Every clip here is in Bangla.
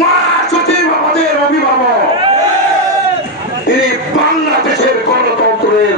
মহাসচিব আমাদের অভিভাবক, তিনি বাংলাদেশের গণতন্ত্রের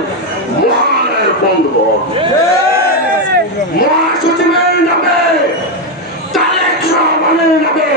মহানের বন্ধুবর। মহাসচিবের নামে, তারেক রহমানের নামে,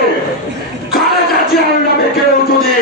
খালেদা জিয়ার নামে কেউ যদি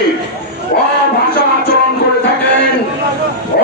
অভাষা আচরণ করে থাকেন,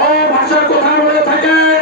অভাষার কথা বলে থাকেন,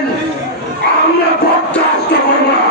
আমরা বরদাস্ত করব না,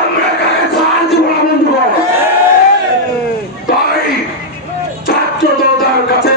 আমরা কাকে ছাড় দিব না বন্ধুগণ। তাই ছাত্র জনতার কাছে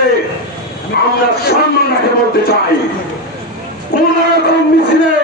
আমরা সম্মান রেখে বলতে চাই, কোন রকম মিছিলে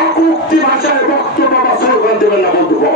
অকুক্তি ভাষায় বক্তব্য বা স্লোগান দেবেন না বন্ধুগণ।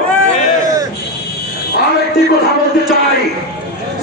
আরেকটি কথা বলতে চাই,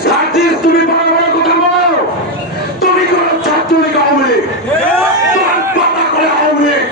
সার্জিস তুমি বড় বড় কথা বলো, তুমি কোন ছাত্রলীগ আওয়ামী লীগ, তোমার পাতা করে আওয়ামী লীগ,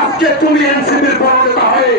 আজকে তুমি এনসিপির বড় নেতা হয়ে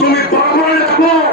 তুমি বড় বড় নেতা বলো,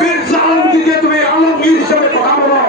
মির্জা আলমগীরকে তুমি আলমগীর হিসেবে কথা বলো।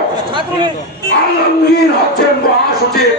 আলমগীর হচ্ছেন মহাসচিব,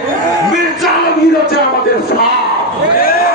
মির্জা আলমগীর হচ্ছে আমাদের সাপ।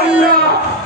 আমরা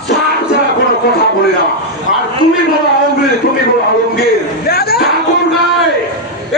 সাপ ছাড়া কোনো কথা বলি না। আর তুমি বলো আলমগীর, তুমি বলো আলমগীর। ঠাকুর গায়ে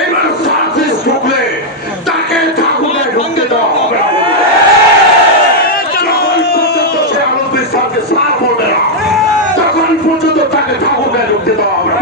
এবার সার্জিস ঢুকলে তাকে ঠাকুর গায়ে ঢুকতে দেওয়া হবে না। যখন পর্যন্ত সে আলমগীর সার্জিস সার বলবে না, তখন পর্যন্ত তাকে ঠাকুর গায়ে ঢুকতে দেওয়া হবে না।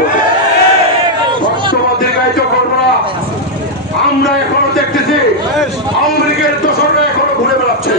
দীর্ঘায়িত করবো না। আমরা এখনো দেখতেছি আওয়ামী লীগের দোসররা এখনো ঘুরে বেড়াচ্ছে,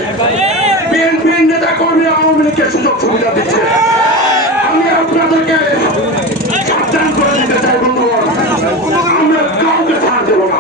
বিএনপির নেতা কর্মীরা আওয়ামী লীগকে সুযোগ সুবিধা দিচ্ছে। আমি আপনাদেরকে সাবধান করে দিতে চাই বন্ধুগণ, আমরা কাউকে ছাড় দেব না।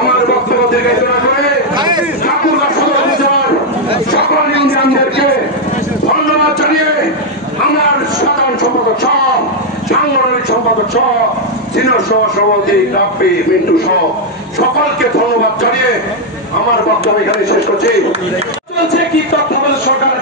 আমার বক্তব্য দীর্ঘায়িত না করে ঠাকুরগাঁ সদর উপজেলার সকল ইউনিয়নদেরকে ধন্যবাদ জানিয়ে আমার সাধারণ সম্পাদক সহ, সাংগঠনিক সম্পাদক সহ, সিনিয়র সহ সভাপতি রাব্বি, মিন্টু সহ সকলকে ধন্যবাদ জানিয়ে আমার বক্তব্য এখানে শেষ করছি। চলছে কি তত্ত্বাবধায়ক সরকার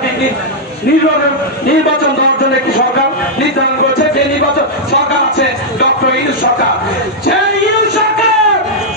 নির্বাচন দেওয়ার জন্য একটি সরকার নির্ধারণ করেছে, যে নির্বাচন সরকার আছে ডক্টর ইউনূস সরকার। সেই ইউনূস সরকার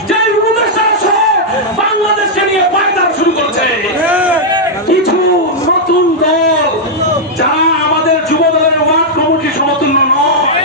যে উপদেষ্টা সহ বাংলাদেশকে নিয়ে পায়তারা শুরু করেছে। কিছু নতুন দল যারা আমাদের যুব দলের ওয়ার্ড কমিটির সমতুল্য নয়,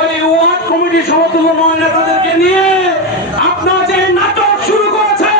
ওই ওয়ার্ড কমিটির সমতুল্য নয় নেতাদেরকে নিয়ে আপনার যে নাটক শুরু করেছে,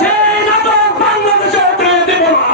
সেই নাটক বাংলাদেশে হতে দেব না।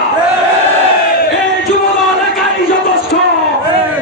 এই যুব দল একাই যথেষ্ট।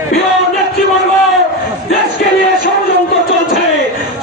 প্রিয় নেতৃবর্গ, দেশকে নিয়ে ষড়যন্ত্র চলছে,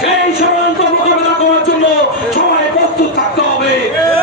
সেই ষড়যন্ত্র মোকাবেলা করার জন্য সবাই প্রস্তুত থাকতে হবে।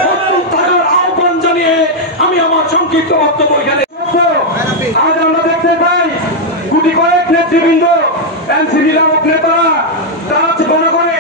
প্রস্তুত থাকার আহ্বান জানিয়ে আমি আমার সংক্ষিপ্ত বক্তব্য এখানে। আজ আমরা দেখতে পাই গুটি কয়েক নেতৃবৃন্দ, এনসিপি নামক নেতারা, তারা মনে করে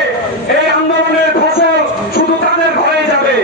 এই আন্দোলনের ফসল শুধু তাদের ঘরে যাবে।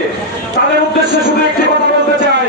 তাদের উদ্দেশ্যে শুধু একটি কথা বলতে চাই,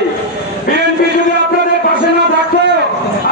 বিএনপি যদি আপনাদের পাশে না থাকতো,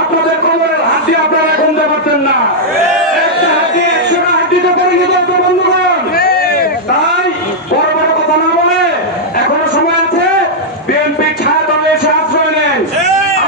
আপনাদের কোমরের হাড্ডি আপনারা গুনতে পারতেন না। একটা হাড্ডি 100টা হাড্ডি তো করে নিতে হতো বন্ধুগণ। তাই বড় বড় কথা না বলে এখনো সময় আছে, বিএনপির ছায়া দলে এসে আশ্রয় নেন।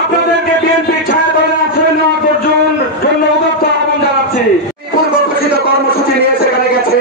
আপনাদেরকে বিএনপির ছায়া দলে আশ্রয় নেওয়ার জন্য উদাত্ত আহ্বান জানাচ্ছি। পূর্ব ঘোষিত কর্মসূচি নিয়ে সেখানে গেছে,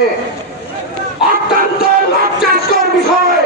অত্যন্ত লজ্জাস্কর বিষয়।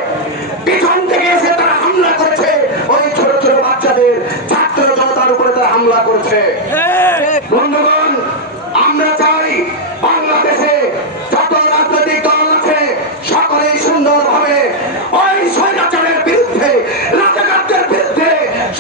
পিছন থেকে এসে তারা হামলা করেছে, ওই ছোট ছোট বাচ্চাদের, ছাত্র জনতার উপরে তারা হামলা করেছে। বন্ধুগণ, আমরা চাই বাংলাদেশে যত রাজনৈতিক দল আছে সকলেই সুন্দরভাবে ওই স্বৈরাচারের বিরুদ্ধে, রাজাকারদের বিরুদ্ধে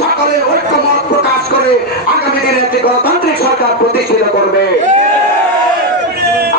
সকলের ঐক্যমত প্রকাশ করে আগামী দিনে একটি গণতান্ত্রিক সরকার প্রতিষ্ঠিত করবে।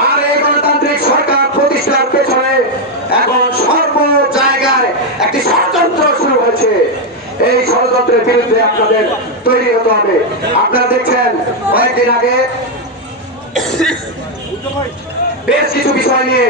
আর এই গণতান্ত্রিক সরকার প্রতিষ্ঠার পেছনে এখন সর্ব জায়গায় একটি ষড়যন্ত্র শুরু হয়েছে। এই ষড়যন্ত্রের বিরুদ্ধে আপনাদের তৈরি হতে হবে। আপনারা দেখছেন কয়েকদিন আগে বেশ কিছু বিষয় নিয়ে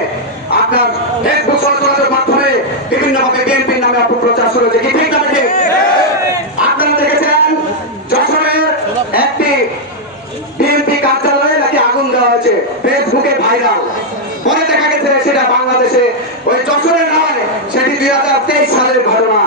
আপনার ফেসবুক যোগাযোগের মাধ্যমে বিভিন্নভাবে বিএনপির নামে অপপ্রচার শুরু হয়েছে, কি ঠিক না ঠিক? আপনারা দেখেছেন যশোরের একটি বিএনপি কার্যালয়ে নাকি আগুন দেওয়া হয়েছে, ফেসবুকে ভাইরাল। পরে দেখা গেছে সেটা বাংলাদেশে ওই যশোরের নয়, সেটি 2023 সালের ঘটনা।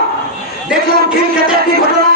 দেখলাম খিলক্ষেতে একটি ঘটনা,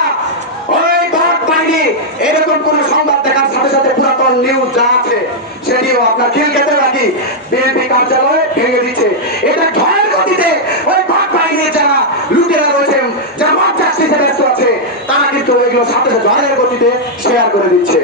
ওই বট বাহিনী এরকম কোন সংবাদ দেখার সাথে সাথে পুরাতন নিউজ যা আছে সেটিও আপনার খিলক্ষেতে নাকি বিএনপি কার্যালয়ে ভেঙে দিচ্ছে। এটা ঝড়ের গতিতে ওই বট বাহিনীর যারা লুটেরা রয়েছেন, যারা মব জাস্টিসে ব্যস্ত আছে, তারা কিন্তু ওইগুলো সাথে সাথে ঝড়ের গতিতে শেয়ার করে দিচ্ছে।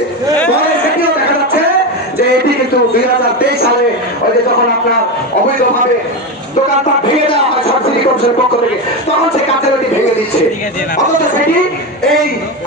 পরে সেটিও দেখা যাচ্ছে যে এটি কিন্তু 2023 সালে ওই যে যখন আপনার অবৈধভাবে দোকানপাট ভেঙে দেওয়া হয় সিটি কর্পোরেশনের পক্ষ থেকে, তখন সে কাঁচের ওটি ভেঙে দিচ্ছে। অথচ সেটি এই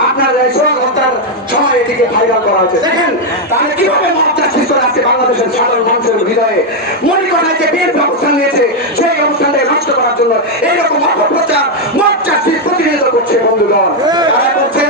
আপনার সোহাগ হত্যার সময় এটিকে ভাইরাল করা হয়েছে। দেখেন তাহলে কিভাবে মহত্যার সৃষ্টি আছে বাংলাদেশের সাধারণ মানুষের হৃদয়ে। মনে করা যে বিএনপি অবস্থান নিয়েছে, সেই অবস্থানটাকে নষ্ট করার জন্য এইরকম অপপ্রচার মহত্যার প্রতিনিধিত্ব করছে বন্ধুগণ। তারা বলছে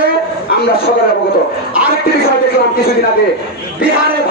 আমরা সবাই অবগত। আরেকটি বিষয় দেখলাম কিছুদিন আগে,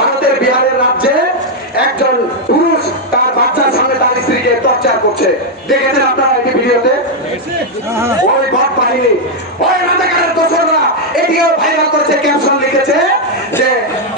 ভারতের বিহারের রাজ্যে একজন পুরুষ তার বাচ্চার সামনে তার স্ত্রীকে টর্চার করছে। দেখেছেন আপনারা এই ভিডিওতে? ওই ভট বাহিনী, ওই রাজাকারের দোসররা এটিও ভাইরাল করেছে, ক্যাপশন লিখেছে যে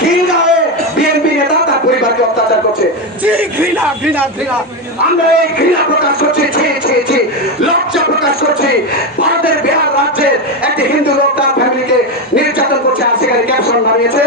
খিলগাঁওয়ে বিএনপি নেতা তার পরিবারকে অত্যাচার করছে। ঘৃণা ঘৃণা ঘৃণা, আমরা এই ঘৃণা প্রকাশ করছি, লজ্জা প্রকাশ করছি। ভারতের বিহার রাজ্যের একটি হিন্দু লোক তার ফ্যামিলিকে নির্যাতন করছে, আর সেখানে ক্যাপশন বানিয়েছে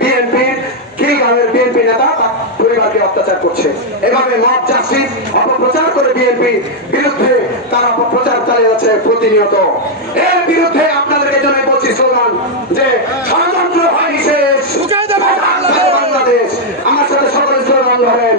বিএনপির খিলগাঁওয়ের বিএনপি নেতা তার পরিবারকে অত্যাচার করছে। এভাবে মব জাস্টিস অপপ্রচার করে বিএনপি বিরুদ্ধে তারা অপপ্রচার চালিয়ে যাচ্ছে প্রতিনিয়ত। এর বিরুদ্ধে আপনাদেরকে জন্য বলছি স্লোগান যে ষড়যন্ত্র হয়নি শেষ, বাংলাদেশ। আমার সাথে সকলে স্লোগান ধরেন,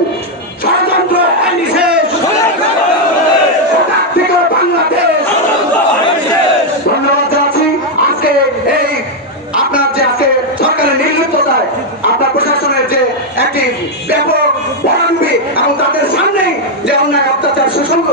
ষড়যন্ত্র হয়নি শেষ, বাংলাদেশ। ধন্যবাদ জানাচ্ছি। আজকে এই আপনার যে আজকে সরকারের নির্লিপ্ততায় আপনার প্রশাসনের যে একটি ব্যাপক ভরাডুবি এবং তাদের সামনেই যে অন্যায় অত্যাচার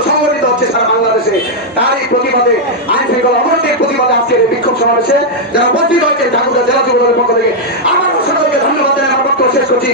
সংগঠিত হচ্ছে সারা বাংলাদেশে, তারই প্রতিবাদে আইন শৃঙ্খলা অবনতির প্রতিবাদে আজকের এই বিক্ষোভ সমাবেশে যারা উপস্থিত হয়েছে ঠাকুরগাঁও জেলা যুবদলের পক্ষ থেকে আমার সবাইকে ধন্যবাদ জানিয়ে আমার বক্তব্য শেষ করছি।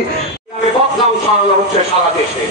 বদনাম ছড়ানো হচ্ছে সারা দেশে।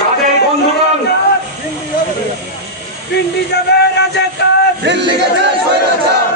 তাদের বন্ধুগণ পিন্ডি যাবে রাজাকার, দিল্লি গেছে স্বৈরাচার।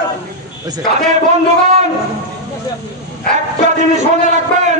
তাদের বন্ধুগণ একটা জিনিস মনে রাখবেন,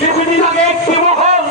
কিছুদিন আগে একটি মহল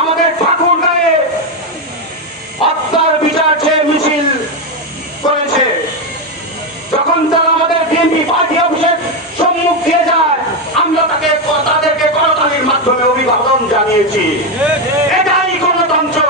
আমাদের ঠাকুরগাঁয়ে হত্যার বিচার চেয়ে মিছিল করেছে। যখন তারা আমাদের বিএনপি পার্টি অফিসের সম্মুখ দিয়ে যায়, আমরা তাদেরকে করতালির মাধ্যমে অভিবাদন জানিয়েছি। এটাই গণতন্ত্র।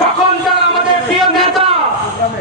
যখন তারা আমাদের প্রিয় নেতা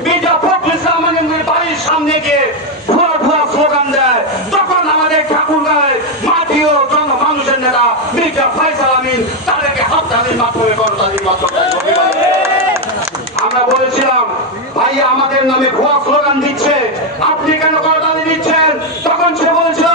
মির্জা ফখরুল ইসলামের বাড়ির সামনে গিয়ে ভুয়া ভুয়া স্লোগান দেয়, তখন আমাদের ঠাকুরগাঁয়ের মাটি ও মানুষের নেতা মির্জা ফয়সাল আমিন তাদেরকে হত্যালির মাধ্যমে করতালির মাধ্যমে অভিবাদন। আমরা বলেছিলাম ভাই আমাদের নামে ভুয়া স্লোগান দিচ্ছে, আপনি কেন করতালি দিচ্ছেন? তখন সে বলছিল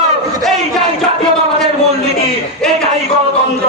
এইটাই জাতীয়তাবাদের মূলনীতি, এটাই গণতন্ত্র,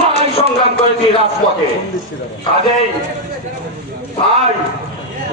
লড়াই সংগ্রাম করেছি রাজপথে। কাজেই ভাই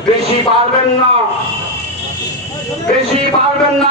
বেশি পারবেন না,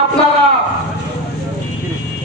আপনারা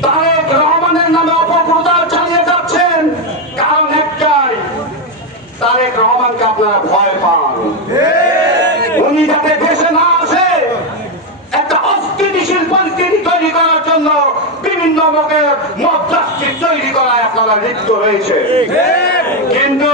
তারেক রহমানের নামে অপপ্রচার চালিয়ে যাচ্ছেন। কারণ একটাই, তারেক রহমানকে আপনারা ভয় পান। উনি যাতে দেশে না আসে, একটা অস্থিতিশীল পরিস্থিতি তৈরি করার জন্য বিভিন্ন লোকের মধ্যস্থির তৈরি করায় আপনারা লিপ্ত রয়েছে। কিন্তু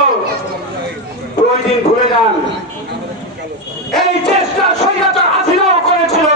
ওই দিন ভুলে যান, এই চেষ্টা স্বৈরাচার হাসিনাও করেছিল।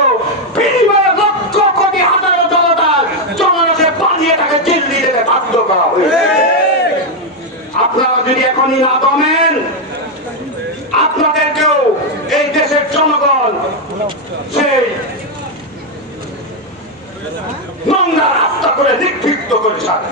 বিনিময়ে লক্ষ কোটি হাজারো জনতাকে পালিয়ে তাকে দিল্লি যেতে বাধ্য করা হয়েছে। আপনারা যদি এখনই না দমেন, আপনাদেরকেও এই দেশের জনগণ সেই নোংরা রাস্তা করে নিক্ষিপ্ত করে ছাড়ে।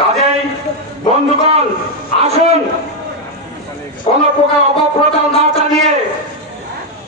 কাজেই বন্ধুগণ আসুন, কোন প্রকার অপপ্রচার না চালিয়ে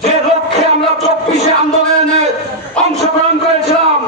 যে লক্ষ্যে আমরা 24শে আন্দোলনে অংশগ্রহণ করেছিলাম,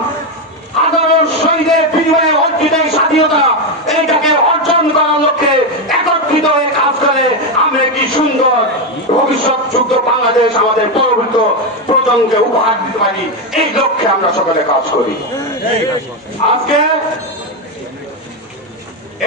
হাজারো শহীদের বিনিময়ে অর্জিত এই স্বাধীনতা, এইটাকে অর্জন করার লক্ষ্যে একত্রিত হয়ে কাজ করে আমরা একটি সুন্দর ভবিষ্যৎ যুক্ত বাংলাদেশ আমাদের পরবর্তী প্রজন্মকে উপহার দিতে পারি, এই লক্ষ্যে আমরা সকলে কাজ করি। আজকে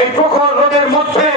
এই প্রখর রোদের মধ্যে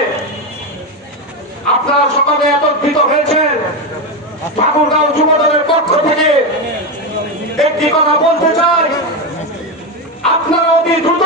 আপনারা সকলে একত্রিত হয়েছেন। ঠাকুরগাঁও যুবদলের পক্ষ থেকে একটি কথা বলতে চাই, আপনারা অতি দ্রুত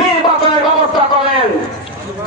নির্বাচনের ব্যবস্থা করেন।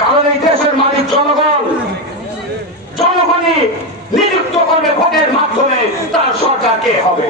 কারণ এই দেশের মালিক জনগণই নিযুক্ত করবে ভোটের মাধ্যমে তার সরকার কে হবে।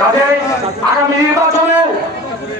কাজেই আগামী নির্বাচনে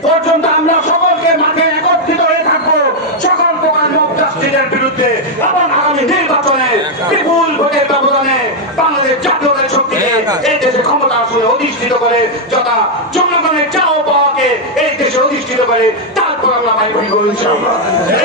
পর্যন্ত আমরা সকলকে মাঠে একত্রিত হয়ে থাকবো সকল প্রকার মব জাস্টিসের বিরুদ্ধে, এবং আগামী নির্বাচনে বিপুল ভোটের ব্যবধানে বাংলাদেশ জাতীয় শক্তিকে এই দেশে ক্ষমতা সিংহাসনে অধিষ্ঠিত করে, যথা জনগণের চাও পাওয়াকে এই দেশে অধিষ্ঠিত করে, তারপর আমরা ভাই ভাই ইনশাআল্লাহ।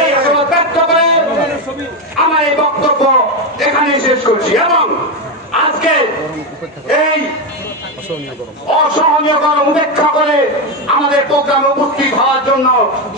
এই আশাবাদ ব্যক্ত করে আমার এই বক্তব্য এখানে শেষ করছি। এবং আজকে এই অসহনীয় গরম উপেক্ষা করে আমাদের প্রোগ্রামে উপস্থিত হওয়ার জন্য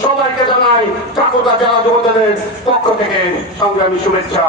সবাইকে জানাই ঠাকুরগা জেলা যুবদলের পক্ষ থেকে সংগ্রামী শুভেচ্ছা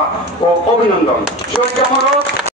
ও অভিনন্দন। শুভেচ্ছা মনোজ।